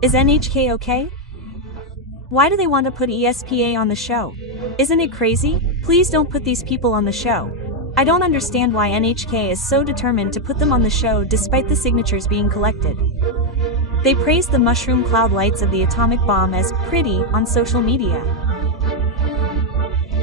Is NHK okay? Why do they want to put ESPA on the show? Isn't it crazy? Please don't put these people on the show. I don't understand why NHK is so determined to put them on the show despite the signatures being collected. They praised the mushroom cloud lights of the atomic bomb as pretty on social media.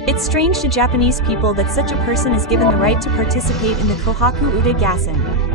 It's strange to Japanese people that such a person is given the right to participate in the Kohaku Uda Gassen.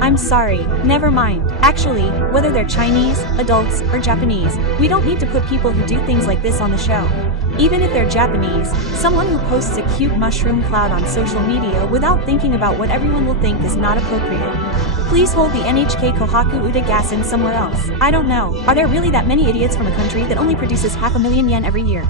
I'm sorry, never mind. Actually, whether they're Chinese, adults, or Japanese, we don't need to put people who do things like this on the show. Even if they're Japanese, someone who posts a cute mushroom cloud on social media without thinking about what everyone will think is not appropriate. Please hold the NHK Kohaku Uda Gassen somewhere else. I don't know, are there really that many idiots from a country that only produces 500,000 yen every year?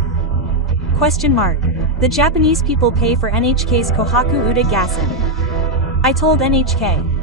Question mark. The Japanese people pay for NHK's Kohaku Uda Gassen. I told NHK.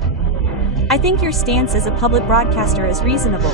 I think your stance as a public broadcaster is reasonable.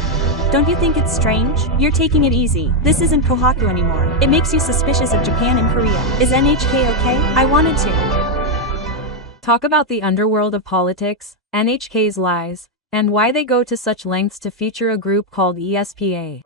Don't you think it's strange? You're taking it easy. This isn't Kohaku anymore. It makes you suspicious of Japan and Korea. Is NHK okay? I wanted to talk about the underworld of politics, NHK's lies, and why they go to such lengths to feature a group called ESPA.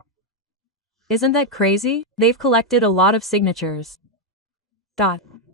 Isn't that crazy? They've collected a lot of signatures.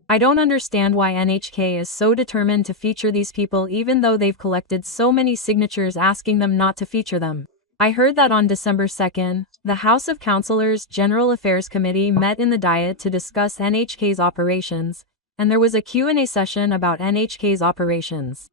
I don't understand why NHK is so determined to feature these people even though they've collected so many signatures asking them not to feature them. I heard that on December 2nd, the House of Councillors General Affairs Committee met in the Diet to discuss NHK's operations, and there was a Q&A session about NHK's operations.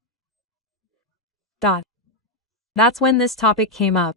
That's when this topic came up.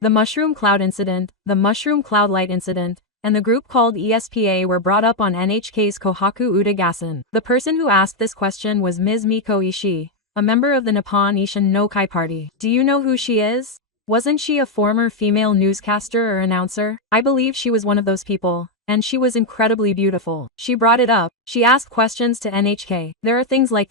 The mushroom cloud incident, the mushroom cloud light incident, and the group called ESPA were brought up on NHK's Kohaku Uda Gassen. The person who asked this question was Ms. Miko Ishii, a member of the Nippon Ishin no Kai party. Do you know who she is? Wasn't she a former female newscaster or announcer? I believe she was one of those people, and she was incredibly beautiful. She brought it up. She asked questions to NHK. There are things like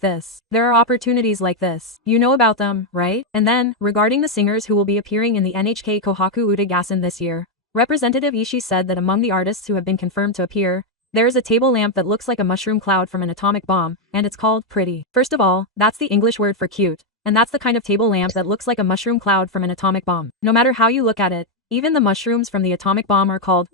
this. There are opportunities like this. You know about them, right? And then, regarding the singers who will be appearing in the NHK Kohaku Uda Gassen this year, Representative Ishii said that among the artists who have been confirmed to appear, there is a table lamp that looks like a mushroom cloud from an atomic bomb, and it's called pretty. First of all, that's the English word for cute, and that's the kind of table lamp that looks like a mushroom cloud from an atomic bomb. No matter how you look at it, even the mushrooms from the atomic bomb are called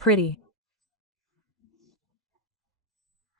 pretty.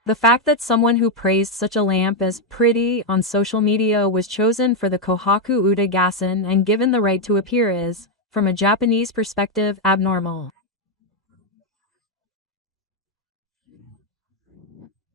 The fact that someone who praised such a lamp as pretty on social media was chosen for the Kohaku Uda Gassen and given the right to appear is, from a Japanese perspective, abnormal.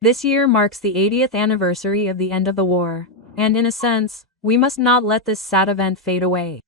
This year marks the 80th anniversary of the end of the war, and in a sense, we must not let this sad event fade away.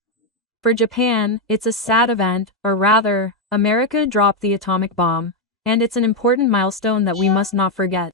For Japan, it's a sad event, or rather, America dropped the atomic bomb, and it's an important milestone that we must not forget.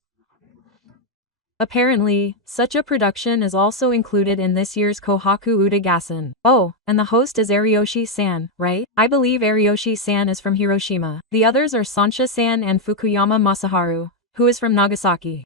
Apparently, such a production is also included in this year's Kohaku Uda Gassen. Oh, and the host is Ariyoshi-san, right? I believe Ariyoshi-san is from Hiroshima. The others are Sansha-san and Fukuyama Masaharu, who is from Nagasaki.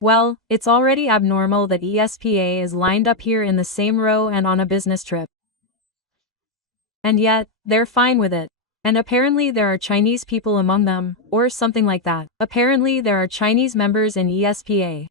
Well, it's already abnormal that ESPA is lined up here in the same row and on a business trip. And yet, they're fine with it. And apparently there are Chinese people among them, or something like that. Apparently there are Chinese members in ESPA.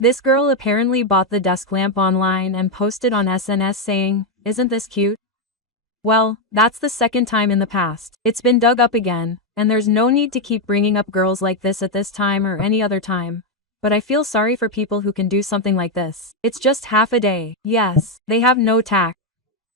This girl apparently bought the desk lamp online and posted on SNS saying, "Isn't this cute?" Well, that's the second time in the past. It's been dug up again, and there's no need to keep bringing up girls like this at this time or any other time. But I feel sorry for people who can do something like this. It's just half a day. Yes, they have no tact.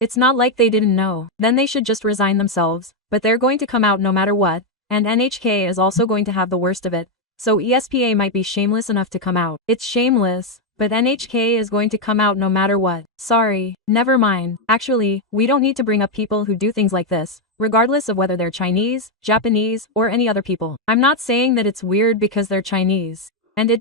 It's not like they didn't know. Then they should just resign themselves, but they're going to come out no matter what, and NHK is also going to have the worst of it, so ESPA might be shameless enough to come out. It's shameless, but NHK is going to come out no matter what. Sorry, never mind. Actually, we don't need to bring up people who do things like this, regardless of whether they're Chinese, Japanese, or any other people. I'm not saying that it's weird because they're Chinese. And it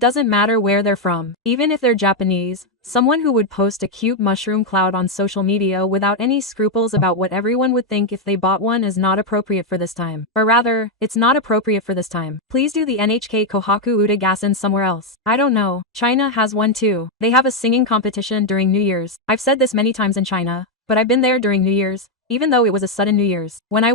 doesn't matter where they're from. Even if they're Japanese, someone who would post a cute mushroom cloud on social media without any scruples about what everyone would think if they bought one is not appropriate for this time. Or rather, it's not appropriate for this time. Please do the NHK Kohaku Uda Gassen somewhere else. I don't know. China has one too. They have a singing competition during New Year's. I've said this many times in China, but I've been there during New Year's, even though it was a sudden New Year's. When I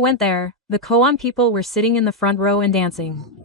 went there, the Koan people were sitting in the front row and dancing.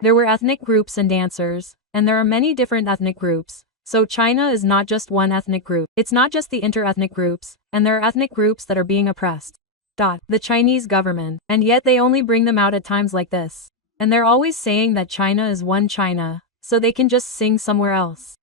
There were ethnic groups and dancers, and there are many different ethnic groups, So China is not just one ethnic group. It's not just the inter-ethnic groups, and there are ethnic groups that are being oppressed. The Chinese government, and yet they only bring them out at times like this. And they're always saying that China is one China, so they can just sing somewhere else.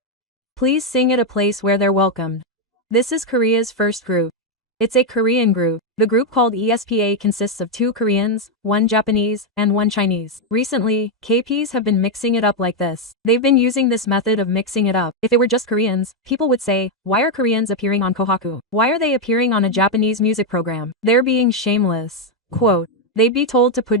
Please sing at a place where they're welcomed. This is Korea's first group. It's a Korean group. The group called ESPA consists of 2 Koreans, 1 Japanese, and 1 Chinese. Recently, KPs have been mixing it up like this. They've been using this method of mixing it up. If it were just Koreans, people would say, why are Koreans appearing on Kohaku? Why are they appearing on a Japanese music program? They're being shameless. Quote, they'd be told to put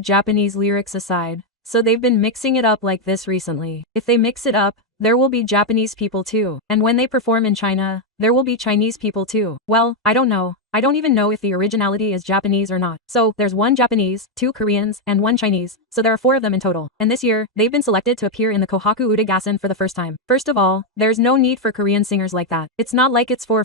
Japanese lyrics aside. So they've been mixing it up like this recently. If they mix it up, there will be Japanese people too. And when they perform in China, there will be Chinese people too. Well, I don't know. I don't even know if the originality is Japanese or not. So, there's 1 Japanese, 2 Koreans, and 1 Chinese, so there are 4 of them in total. And this year, they've been selected to appear in the Kohaku Uda Gassen for the first time. First of all, there's no need for Korean singers like that. It's not like it's for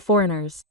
foreigners.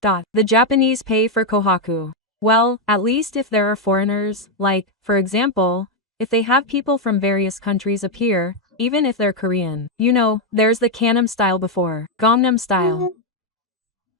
The Japanese pay for Kohaku. Well, at least if there are foreigners, like, for example, if they have people from various countries appear, even if they're Korean. You know, there's the Gangnam Style before. Gangnam Style.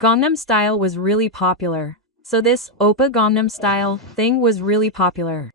Gangnam Style was really popular. So this Oppa Gangnam Style thing was really popular.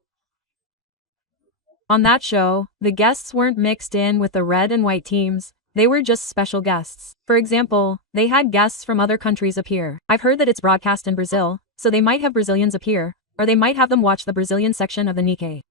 On that show, the guests weren't mixed in with the red and white teams. They were just special guests. For example, they had guests from other countries appear. I've heard that it's broadcast in Brazil, so they might have Brazilians appear, or they might have them watch the Brazilian section of the Nhk.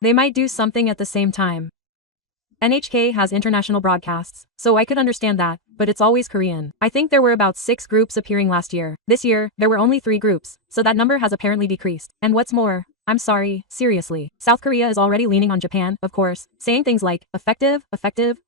They might do something at the same time. Nhk has international broadcasts, so I could understand that, but it's always Korean. I think there were about 6 groups appearing last year. This year, there were only 3 groups, so that number has apparently decreased. And what's more, I'm sorry, seriously, South Korea is already leaning on Japan, of course, saying things like effective,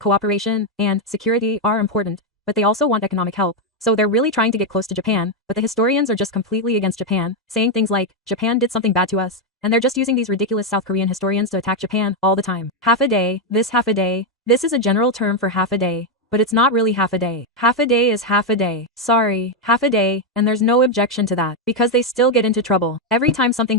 cooperation, and security are important, but they also want economic help. So they're really trying to get close to Japan, but the historians are just completely against Japan, saying things like, Japan did something bad to us, and they're just using these ridiculous South Korean historians to attack Japan all the time. Half a day, this is a general term for half a day, but it's not really half a day. Half a day is half a day. Sorry, half a day, and there's no objection to that, because they still get into trouble. Every time something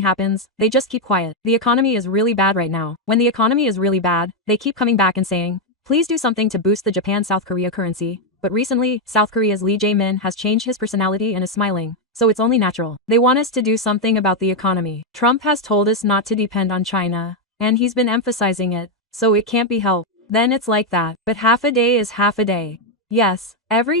happens, they just keep quiet. The economy is really bad right now. When the economy is really bad, they keep coming back and saying, please do something to boost the Japan-South Korea currency. But recently, South Korea's Lee Jae-min has changed his personality and is smiling, so it's only natural. They want us to do something about the economy. Trump has told us not to depend on China, and he's been emphasizing it, so it can't be helped. Then it's like that. But half a day is half a day. Yes, every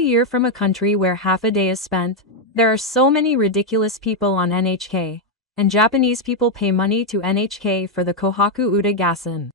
year from a country where half a day is spent, there are so many ridiculous people on NHK, and Japanese people pay money to NHK for the Kohaku Uda Gassen.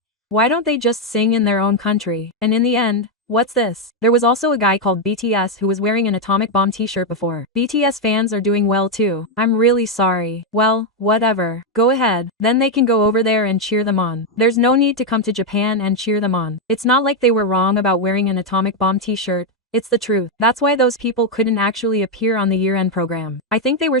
Why don't they just sing in their own country? And in the end, what's this? There was also a guy called BTS who was wearing an atomic bomb t-shirt before. BTS fans are doing well too. I'm really sorry. Well, whatever. Go ahead. Then they can go over there and cheer them on. There's no need to come to Japan and cheer them on. It's not like they were wrong about wearing an atomic bomb t-shirt. It's the truth. That's why those people couldn't actually appear on the year-end program. I think they were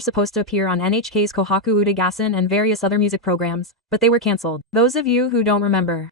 supposed to appear on NHK's Kohaku Uda Gassen and various other music programs, but they were cancelled. Those of you who don't remember.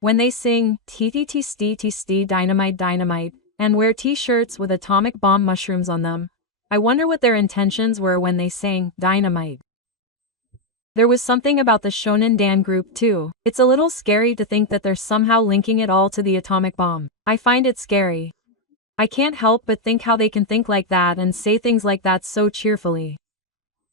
When they sing TTTST Dynamite and wear t-shirts with atomic bomb mushrooms on them, I wonder what their intentions were when they sang Dynamite. There was something about the Shonen Dan group too. It's a little scary to think that they're somehow linking it all to the atomic bomb. I find it scary. I can't help but think how they can think like that and say things like that so cheerfully.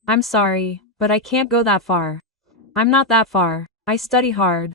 I'm sorry, but I can't go that far. I'm not that far. I study hard,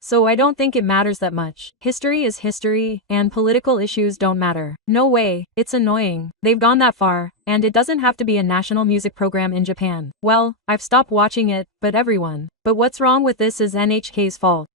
so I don't think it matters that much. History is history, and political issues don't matter. No way, it's annoying. They've gone that far, and it doesn't have to be a national music program in Japan. Well, I've stopped watching it, but everyone. But what's wrong with this is NHK's fault.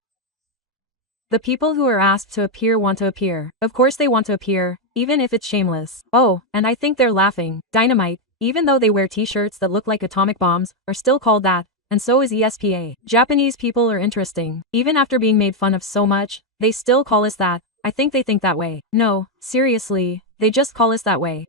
The people who are asked to appear want to appear. Of course they want to appear, even if it's shameless. Oh, and I think they're laughing. Dynamite, even though they wear t-shirts that look like atomic bombs, are still called that. And so is ESPA. Japanese people are interesting. Even after being made fun of so much, they still call us that. I think they think that way. No, seriously, they just call us that way.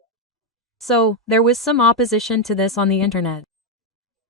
So, there was some opposition to this on the internet.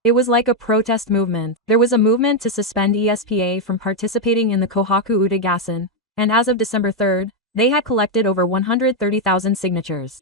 It was like a protest movement. There was a movement to suspend ESPA from participating in the Kohaku Uda Gassen, and as of December 3rd, they had collected over 130,000 signatures.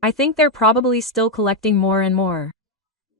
I think they're probably still collecting more and more.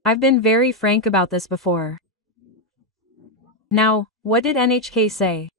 I've been very frank about this before. Now, what did NHK say?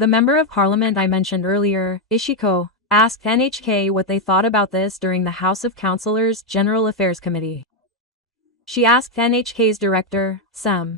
The member of parliament I mentioned earlier, Ishiko, asked NHK what they thought about this during the House of Councillors General Affairs Committee. She asked NHK's director, Sem.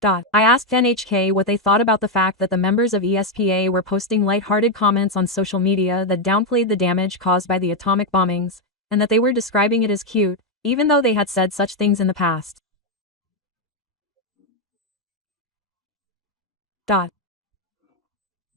I asked NHK what they thought about the fact that the members of ESPA were posting light-hearted comments on social media that downplayed the damage caused by the atomic bombings, and that they were describing it as cute, even though they had said such things in the past.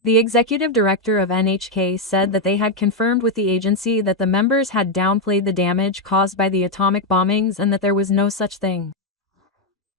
The executive director of NHK said that they had confirmed with the agency that the members had downplayed the damage caused by the atomic bombings and that there was no such thing.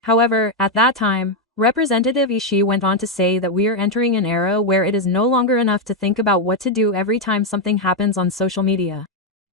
However, at that time, Representative Ishii went on to say that we are entering an era where it is no longer enough to think about what to do every time something happens on social media.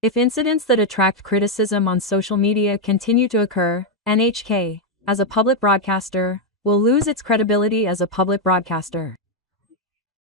If incidents that attract criticism on social media continue to occur, NHK, as a public broadcaster, will lose its credibility as a public broadcaster.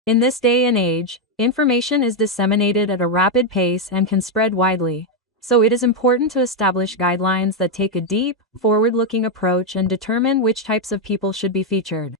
In this day and age, information is disseminated at a rapid pace and can spread widely, so it is important to establish guidelines that take a deep, forward-looking approach and determine which types of people should be featured.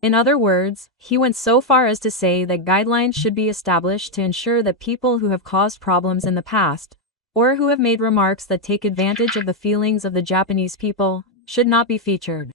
In other words, he went so far as to say that guidelines should be established to ensure that people who have caused problems in the past, or who have made remarks that take advantage of the feelings of the Japanese people, should not be featured.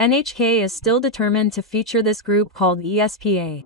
NHK is still determined to feature this group called ESPA.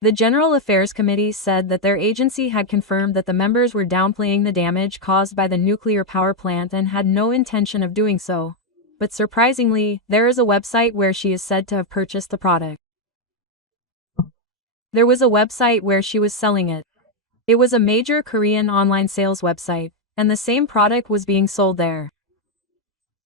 The General Affairs Committee said that their agency had confirmed that the members were downplaying the damage caused by the nuclear power plant and had no intention of doing so, but surprisingly, there is a website where she is said to have purchased the product. There was a website where she was selling it. It was a major Korean online sales website, and the same product was being sold there.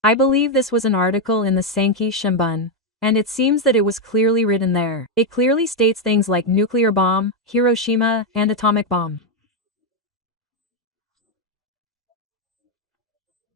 I believe this was an article in the Sankei Shimbun, and it seems that it was clearly written there. It clearly states things like nuclear bomb, Hiroshima, and atomic bomb.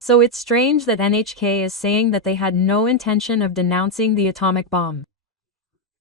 So it's strange that NHK is saying that they had no intention of denouncing the atomic bomb.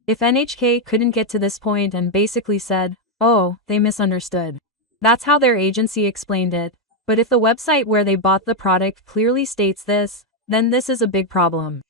If NHK couldn't get to this point and basically said, oh, they misunderstood. That's how their agency explained it, but if the website where they bought the product clearly states this, then this is a big problem.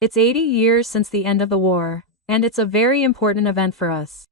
It's 80 years since the end of the war, and it's a very important event for us.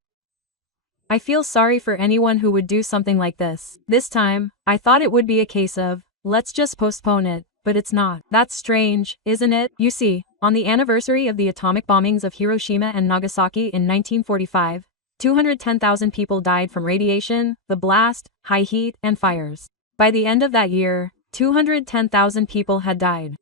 I feel sorry for anyone who would do something like this. This time, I thought it would be a case of, let's just postpone it, but it's not. That's strange, isn't it? You see, on the anniversary of the atomic bombings of Hiroshima and Nagasaki in 1945, 210,000 people died from radiation, the blast, high heat, and fires. By the end of that year, 210,000 people had died.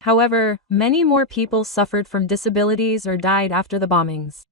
However, many more people suffered from disabilities or died after the bombings.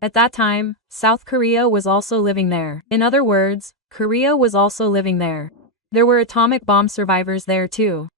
At that time, South Korea was also living there. In other words, Korea was also living there. There were atomic bomb survivors there too.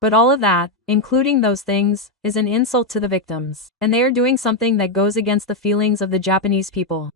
But all of that, including those things, is an insult to the victims. And they are doing something that goes against the feelings of the Japanese people.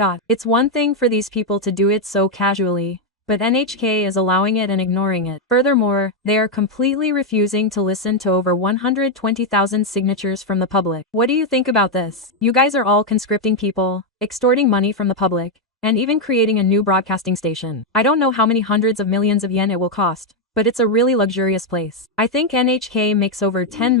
It's one thing for these people to do it so casually, but NHK is allowing it and ignoring it. Furthermore, they are completely refusing to listen to over 120,000 signatures from the public. What do you think about this? You guys are all conscripting people, extorting money from the public, and even creating a new broadcasting station. I don't know how many hundreds of millions of yen it will cost, but it's a really luxurious place. I think NHK makes over 10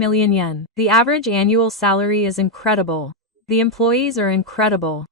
million yen. The average annual salary is incredible. The employees are incredible.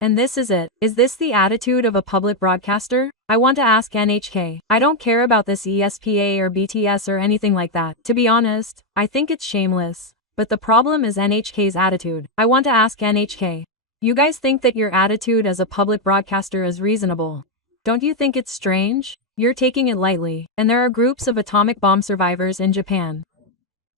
And this is it. Is this the attitude of a public broadcaster? I want to ask NHK. I don't care about this ESPA or BTS or anything like that. To be honest, I think it's shameless. But the problem is NHK's attitude. I want to ask NHK. You guys think that your attitude as a public broadcaster is reasonable? Don't you think it's strange? You're taking it lightly. And there are groups of atomic bomb survivors in Japan.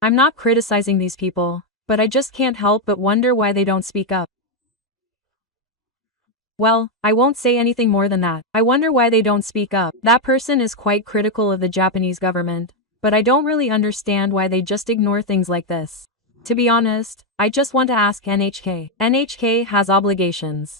I'm not criticizing these people, but I just can't help but wonder why they don't speak up. Well, I won't say anything more than that. I wonder why they don't speak up. That person is quite critical of the Japanese government, but I don't really understand why they just ignore things like this. To be honest, I just want to ask NHK. NHK has obligations.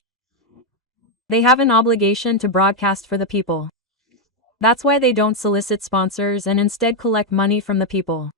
They have an obligation to broadcast for the people. That's why they don't solicit sponsors and instead collect money from the people.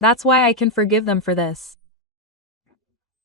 That's why I can forgive them for this.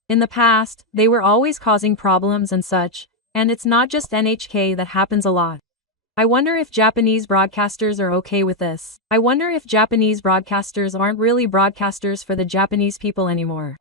In the past, they were always causing problems and such, and it's not just NHK that happens a lot. I wonder if Japanese broadcasters are okay with this. I wonder if Japanese broadcasters aren't really broadcasters for the Japanese people anymore.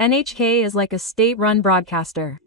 NHK is like a state-run broadcaster.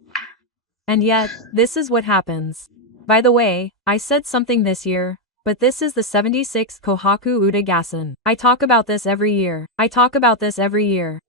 And yet, this is what happens. By the way, I said something this year, but this is the 76th Kohaku Uda Gassen. I talk about this every year.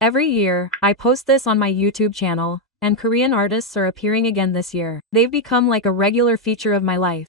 Every year, I post this on my YouTube channel, and Korean artists are appearing again this year. They've become like a regular feature of my life.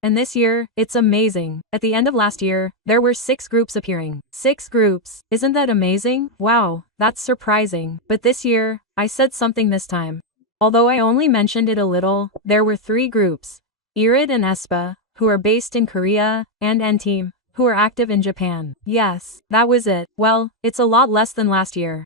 And this year, it's amazing. At the end of last year, there were 6 groups appearing. 6 groups. Isn't that amazing? Wow, that's surprising. But this year, I said something this time. Although I only mentioned it a little, there were 3 groups. Irid and aespa, who are based in Korea, and N-Team, who are active in Japan. Yes, that was it. Well, it's a lot less than last year.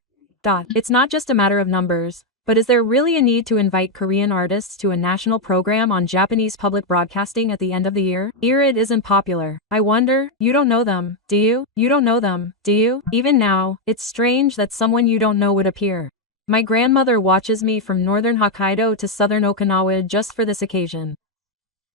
It's not just a matter of numbers, but is there really a need to invite Korean artists to a national program on Japanese public broadcasting at the end of the year? Irid isn't popular. I wonder, you don't know them, do you? You don't know them, do you? Even now, it's strange that someone you don't know would appear. My grandmother watches me from northern Hokkaido to southern Okinawa just for this occasion.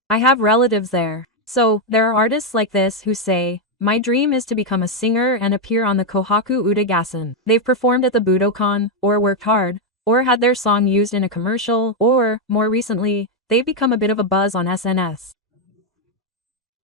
I have relatives there. So, there are artists like this who say, my dream is to become a singer and appear on the Kohaku Uda Gassen. They've performed at the Budokan, or worked hard, or had their song used in a commercial, or, more recently, they've become a bit of a buzz on SNS.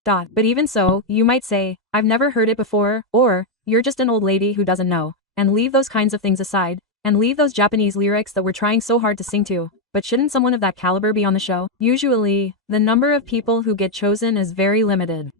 But even so, you might say, I've never heard it before, or, you're just an old lady who doesn't know, and leave those kinds of things aside, and leave those Japanese lyrics that we're trying so hard to sing to. But shouldn't someone of that caliber be on the show? Usually, the number of people who get chosen is very limited.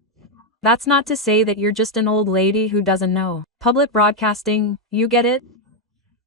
That's not to say that you're just an old lady who doesn't know. Public broadcasting, you get it?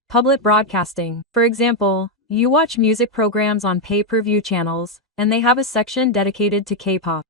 Public broadcasting. For example, you watch music programs on pay-per-view channels, and they have a section dedicated to K-pop.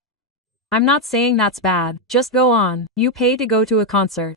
I'm not saying that's bad, just go on. You pay to go to a concert.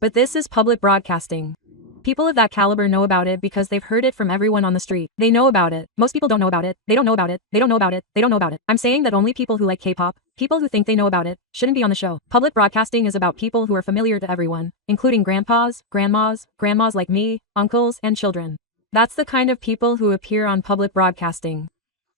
But this is public broadcasting. People of that caliber know about it because they've heard it from everyone on the street. They know about it. Most people don't know about it. They don't know about it. I'm saying that only people who like K-pop, people who think they know about it, shouldn't be on the show. Public broadcasting is about people who are familiar to everyone, including grandpas, grandmas like me, uncles, and children. That's the kind of people who appear on public broadcasting.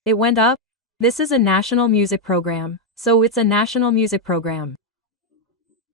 It went up. This is a national music program, so it's a national music program.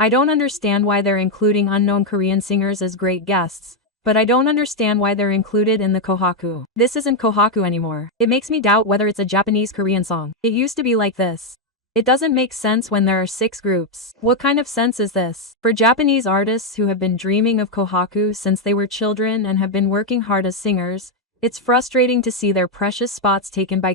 I don't understand why they're including unknown Korean singers as great guests. But I don't understand why they're included in the Kohaku. This isn't Kohaku anymore. It makes me doubt whether it's a Japanese Korean song. It used to be like this. It doesn't make sense when there are 6 groups. What kind of sense is this? For Japanese artists who have been dreaming of Kohaku since they were children and have been working hard as singers, it's frustrating to see their precious spots taken by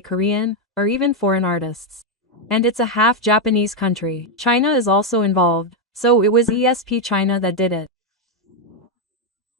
Korean, or even foreign artists. And it's a half Japanese country. China is also involved, so it was ESP China that did it.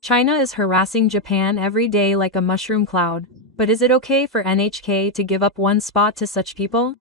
China is harassing Japan every day like a mushroom cloud, but is it okay for NHK to give up one spot to such people?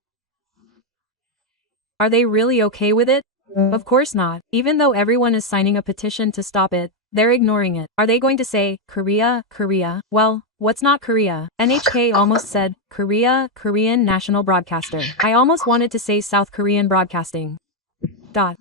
Are they really okay with it? Of course not. Even though everyone is signing a petition to stop it, they're ignoring it. Are they going to say, Korea? Well, what's not Korea? NHK almost said, Korean national broadcaster. I almost wanted to say South Korean broadcasting.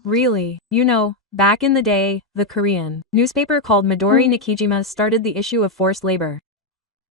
Really? You know, back in the day, the Korean newspaper called Midori Nikijima started the issue of forced labor.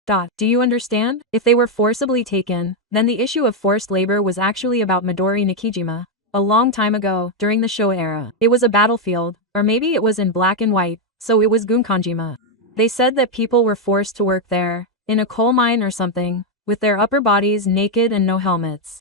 Do you understand? If they were forcibly taken, then the issue of forced labor was actually about Midori Nikijima. A long time ago, during the Showa era. It was a battlefield, or maybe it was in black and white, so it was Gunkanjima. They said that people were forced to work there, in a coal mine or something, with their upper bodies naked and no helmets.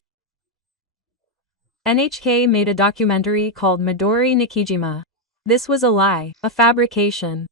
NHK made a documentary called Midori Nikijima. This was a lie, a fabrication.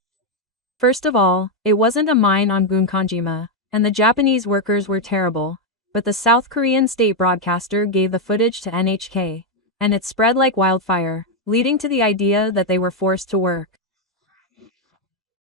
First of all, it wasn't a mine on Gunkanjima, and the Japanese workers were terrible, but the South Korean state broadcaster gave the footage to NHK, and it spread like wildfire, leading to the idea that they were forced to work.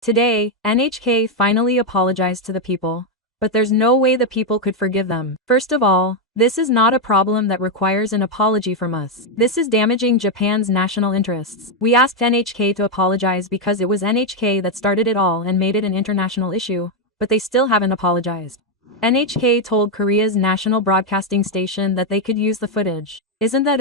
Today, NHK finally apologized to the people, but there's no way the people could forgive them. First of all, this is not a problem that requires an apology from us. This is damaging Japan's national interests. We asked NHK to apologize because it was NHK that started it all and made it an international issue, but they still haven't apologized. NHK told Korea's national broadcasting station that they could use the footage. Isn't that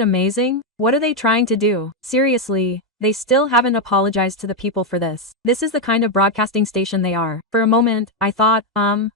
amazing? What are they trying to do? Seriously, they still haven't apologized to the people for this. This is the kind of broadcasting station they are. For a moment, I thought,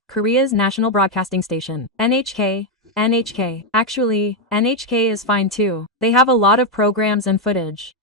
Korea's national broadcasting station. NHK. Actually, NHK is fine too. They have a lot of programs and footage.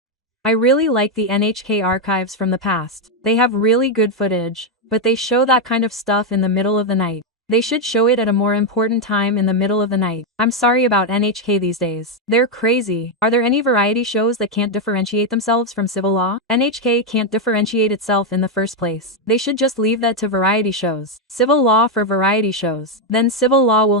I really like the NHK archives from the past. They have really good footage, but they show that kind of stuff in the middle of the night. They should show it at a more important time in the middle of the night. I'm sorry about NHK these days. They're crazy. Are there any variety shows that can't differentiate themselves from civil law? NHK can't differentiate itself in the first place. They should just leave that to variety shows. Civil law for variety shows. Then civil law will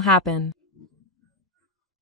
happen.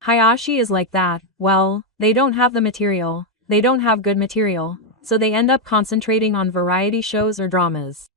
Hayashi is like that. Well, they don't have the material. They don't have good material, so they end up concentrating on variety shows or dramas.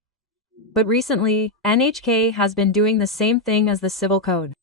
But recently, NHK has been doing the same thing as the civil code.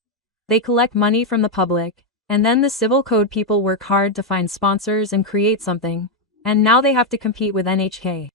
They collect money from the public, and then the civil code people work hard to find sponsors and create something, and now they have to compete with NHK.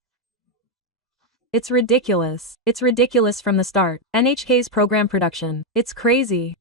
It's ridiculous. It's ridiculous from the start. NHK's program production. It's crazy.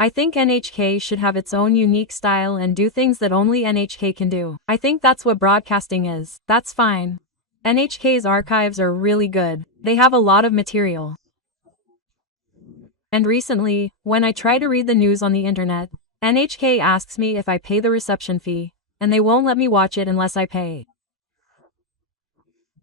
I think NHK should have its own unique style and do things that only NHK can do. I think that's what broadcasting is. That's fine. NHK's archives are really good. They have a lot of material. And recently, when I try to read the news on the internet, NHK asks me if I pay the reception fee, and they won't let me watch it unless I pay.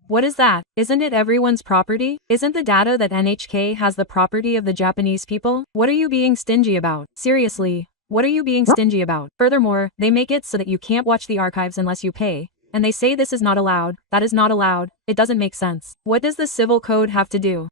What is that? Isn't it everyone's property? Isn't the data that NHK has the property of the Japanese people? What are you being stingy about? Seriously, what are you being stingy about? Furthermore, they make it so that you can't watch the archives unless you pay, and they say this is not allowed, that is not allowed. It doesn't make sense. What does the civil code have to do?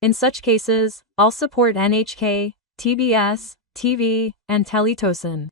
In such cases, I'll support NHK, TBS, TV, and Teletosen.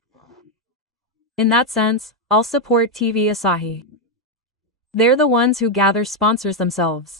In that sense, I'll support TV Asahi. They're the ones who gather sponsors themselves.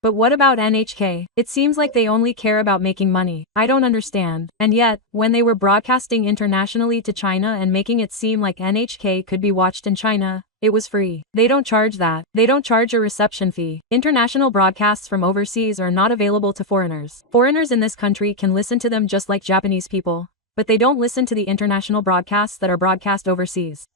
But what about NHK? It seems like they only care about making money. I don't understand. And yet, when they were broadcasting internationally to China and making it seem like NHK could be watched in China, it was free. They don't charge that. They don't charge a reception fee. International broadcasts from overseas are not available to foreigners. Foreigners in this country can listen to them just like Japanese people, but they don't listen to the international broadcasts that are broadcast overseas.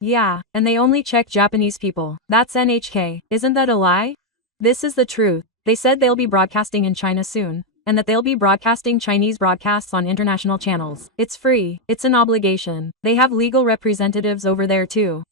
Yeah, and they only check Japanese people. That's NHK. Isn't that a lie? This is the truth. They said they'll be broadcasting in China soon, and that they'll be broadcasting Chinese broadcasts on international channels. It's free. It's an obligation. They have legal representatives over there too.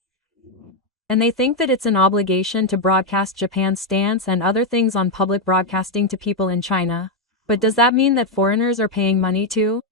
And they think that it's an obligation to broadcast Japan's stance and other things on public broadcasting to people in China. But does that mean that foreigners are paying money too?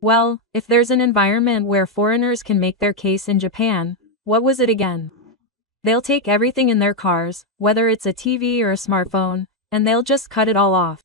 Well, if there's an environment where foreigners can make their case in Japan, what was it again? They'll take everything in their cars, whether it's a TV or a smartphone, and they'll just cut it all off.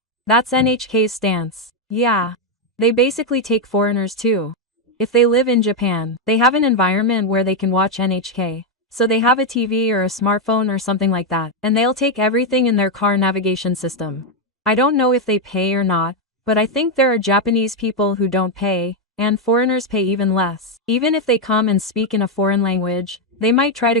That's NHK's stance. Yeah. They basically take foreigners too. If they live in Japan, they have an environment where they can watch NHK, so they have a TV or a smartphone or something like that, and they'll take everything in their car navigation system. I don't know if they pay or not, but I think there are Japanese people who don't pay, and foreigners pay even less. Even if they come and speak in a foreign language, they might try to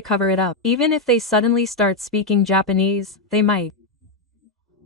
cover it up. Even if they suddenly start speaking Japanese, they might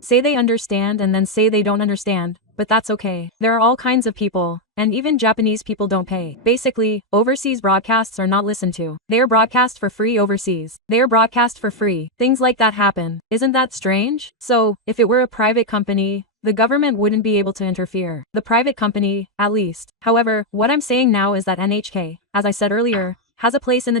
say they understand and then say they don't understand, but that's okay. There are all kinds of people, and even Japanese people don't pay. Basically, overseas broadcasts are not listened to. They are broadcast for free overseas. They are broadcast for free. Things like that happen. Isn't that strange? So, if it were a private company, the government wouldn't be able to interfere. The private company, at least. However, what I'm saying now is that NHK, as I said earlier, has a place in the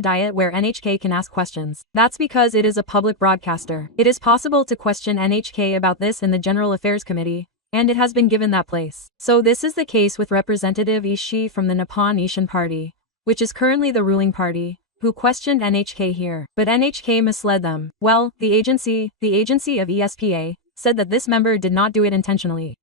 diet where NHK can ask questions. That's because it is a public broadcaster. It is possible to question NHK about this in the General Affairs Committee, and it has been given that place. So this is the case with Representative Ishii from the Nippon Ishin Party, which is currently the ruling party, who questioned NHK here. But NHK misled them. Well, the agency of ESPA, said that this member did not do it intentionally.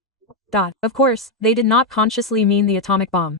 Of course, they did not consciously mean the atomic bomb.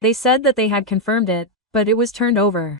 They said that they had confirmed it, but it was turned over.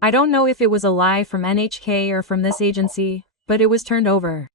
I don't know if it was a lie from NHK or from this agency, but it was turned over.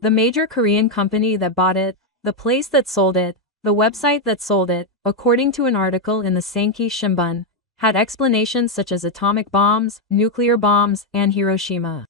The major Korean company that bought it, the place that sold it, the website that sold it, according to an article in the Sankei Shimbun, had explanations such as atomic bombs, nuclear bombs, and Hiroshima.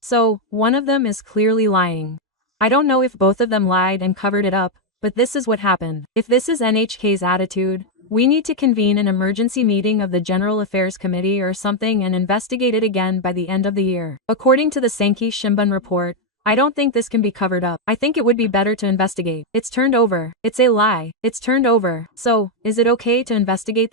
So, one of them is clearly lying. I don't know if both of them lied and covered it up, but this is what happened. If this is NHK's attitude, we need to convene an emergency meeting of the General Affairs Committee or something and investigate it again by the end of the year. According to the Sankei Shimbun report, I don't think this can be covered up. I think it would be better to investigate. It's turned over. It's a lie. It's turned over. So, is it okay to investigate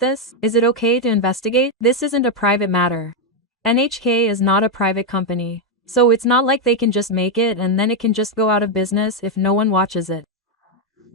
this? Is it okay to investigate? This isn't a private matter. NHK is not a private company. So it's not like they can just make it and then it can just go out of business if no one watches it.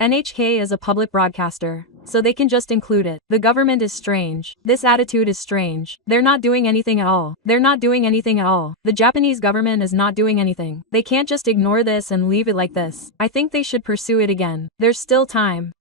NHK is a public broadcaster, so they can just include it. The government is strange. This attitude is strange. They're not doing anything at all. They're not doing anything at all. The Japanese government is not doing anything. They can't just ignore this and leave it like this. I think they should pursue it again. There's still time.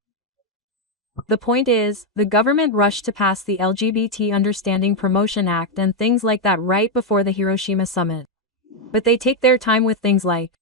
The point is, the government rushed to pass the LGBT Understanding Promotion Act and things like that right before the Hiroshima summit. But they take their time with things like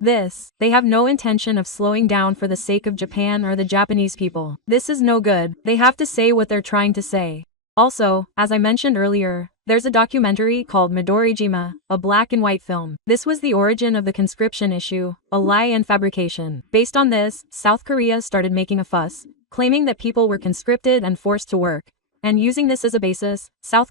this. They have no intention of slowing down for the sake of Japan or the Japanese people. This is no good. They have to say what they're trying to say. Also, as I mentioned earlier, there's a documentary called Midorijima, a black and white film. This was the origin of the conscription issue, a lie and fabrication. Based on this, South Korea started making a fuss, claiming that people were conscripted and forced to work. And using this as a basis, South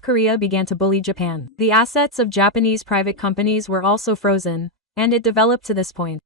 Korea began to bully Japan. The assets of Japanese private companies were also frozen, and it developed to this point.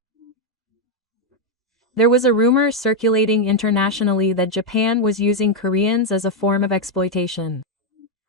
There was a rumor circulating internationally that Japan was using Koreans as a form of exploitation.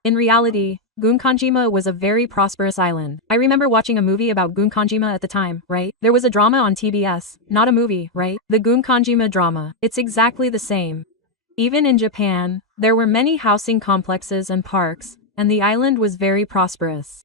In reality, Gunkanjima was a very prosperous island. I remember watching a movie about Gunkanjima at the time, right? There was a drama on TBS, not a movie, right? The Gunkanjima drama. It's exactly the same. Even in Japan, there were many housing complexes and parks, and the island was very prosperous.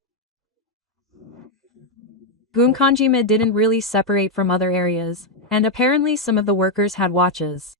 Gunkanjima didn't really separate from other areas, and apparently some of the workers had watches.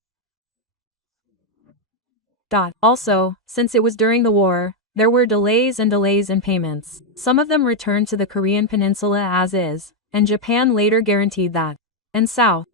Also, since it was during the war, there were delays in payments. Some of them returned to the Korean peninsula as is, and Japan later guaranteed that. And South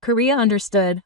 Korea understood.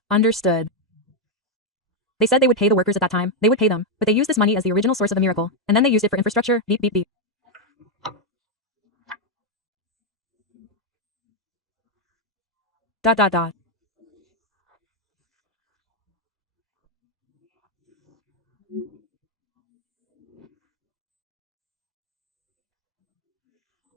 They said they would pay the workers at that time. They would pay them, but they used this money as the original source of the miracle, and then they used it for infrastructure. Beep beep beep.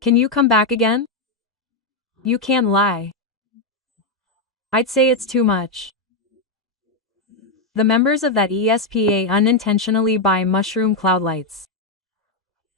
Can you come back again? You can't lie. I'd say it's too much. The members of that ESPA unintentionally buy mushroom cloud lights.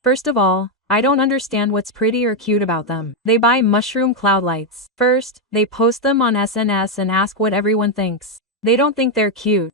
First of all, I don't understand what's pretty or cute about them. They buy mushroom cloud lights. First, they post them on SNS and ask what everyone thinks. They don't think they're cute.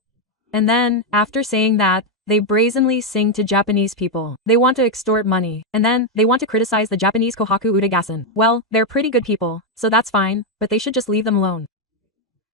And then, after saying that, they brazenly sing to Japanese people. They want to extort money. And then, they want to criticize the Japanese Kohaku Uda Gassen. Well, they're pretty good people, so that's fine, but they should just leave them alone.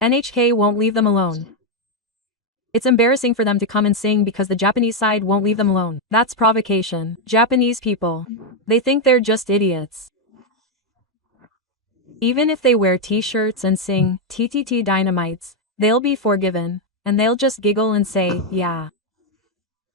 NHK won't leave them alone. It's embarrassing for them to come and sing because the Japanese side won't leave them alone. That's provocation. Japanese people. They think they're just idiots. Even if they wear t-shirts and sing TTT Dynamites, they'll be forgiven, and they'll just giggle and say, yeah.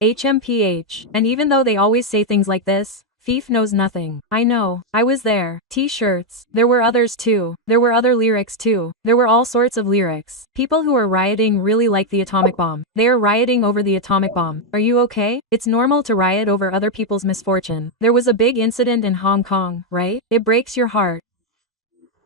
HMPH. And even though they always say things like this, Fif knows nothing. I know. I was there. T-shirts. There were others too. There were other lyrics too. There were all sorts of lyrics. People who are rioting really like the atomic bomb. They are rioting over the atomic bomb. Are you okay? It's normal to riot over other people's misfortune. There was a big incident in Hong Kong, right? It breaks your heart.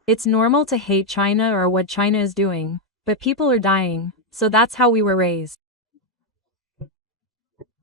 It's normal to hate China or what China is doing, but people are dying, so that's how we were raised.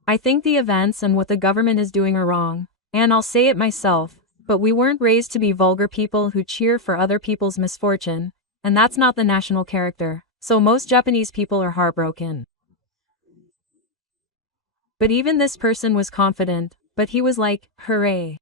I think the events and what the government is doing are wrong, and I'll say it myself, but we weren't raised to be vulgar people who cheer for other people's misfortune, and that's not the national character, so most Japanese people are heartbroken. But even this person was confident, but he was like, hooray.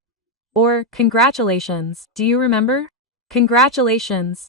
Or, congratulations, do you remember? Congratulations.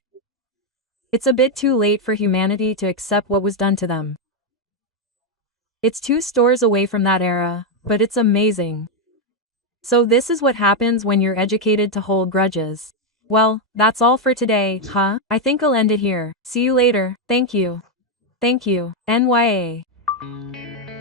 It's a bit too late for humanity to accept what was done to them. It's 2 stores away from that era, but it's amazing. So this is what happens when you're educated to hold grudges. Well, that's all for today, huh? I think I'll end it here. See you later. Thank you. Thank you. NYA.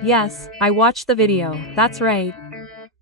Yes, I watched the video, that's right.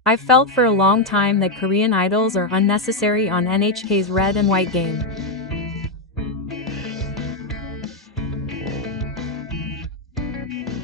I've felt for a long time that Korean idols are unnecessary on NHK's red and white game.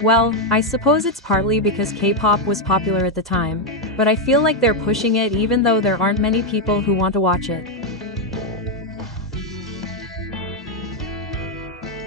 Well, I suppose it's partly because K-pop was popular at the time, but I feel like they're pushing it even though there aren't many people who want to watch it.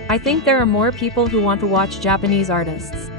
I think there are more people who want to watch Japanese artists.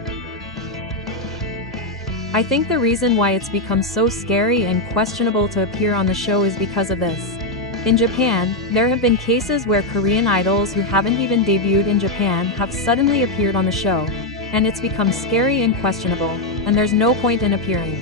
I think the reason why it's become so scary and questionable to appear on the show is because of this. In Japan, there have been cases where Korean idols who haven't even debuted in Japan have suddenly appeared on the show, and it's become scary and questionable, and there's no point in appearing.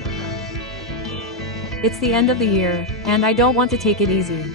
It's the end of the year, and I don't want to take it easy.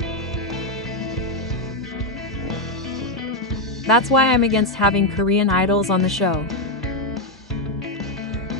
That's why I'm against having Korean idols on the show.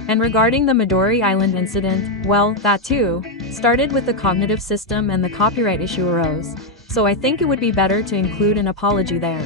And regarding the Midori Island incident, well, that too started with the cognitive system and the copyright issue arose, so I think it would be better to include an apology there.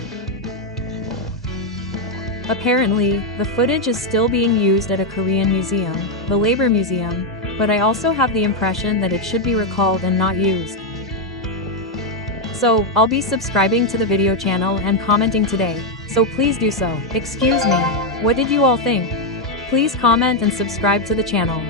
Apparently, the footage is still being used at a Korean museum, the Labor Museum, but I also have the impression that it should be recalled and not used. So, I'll be subscribing to the video channel and commenting today, so please do so. Excuse me, what did you all think? Please comment and subscribe to the channel.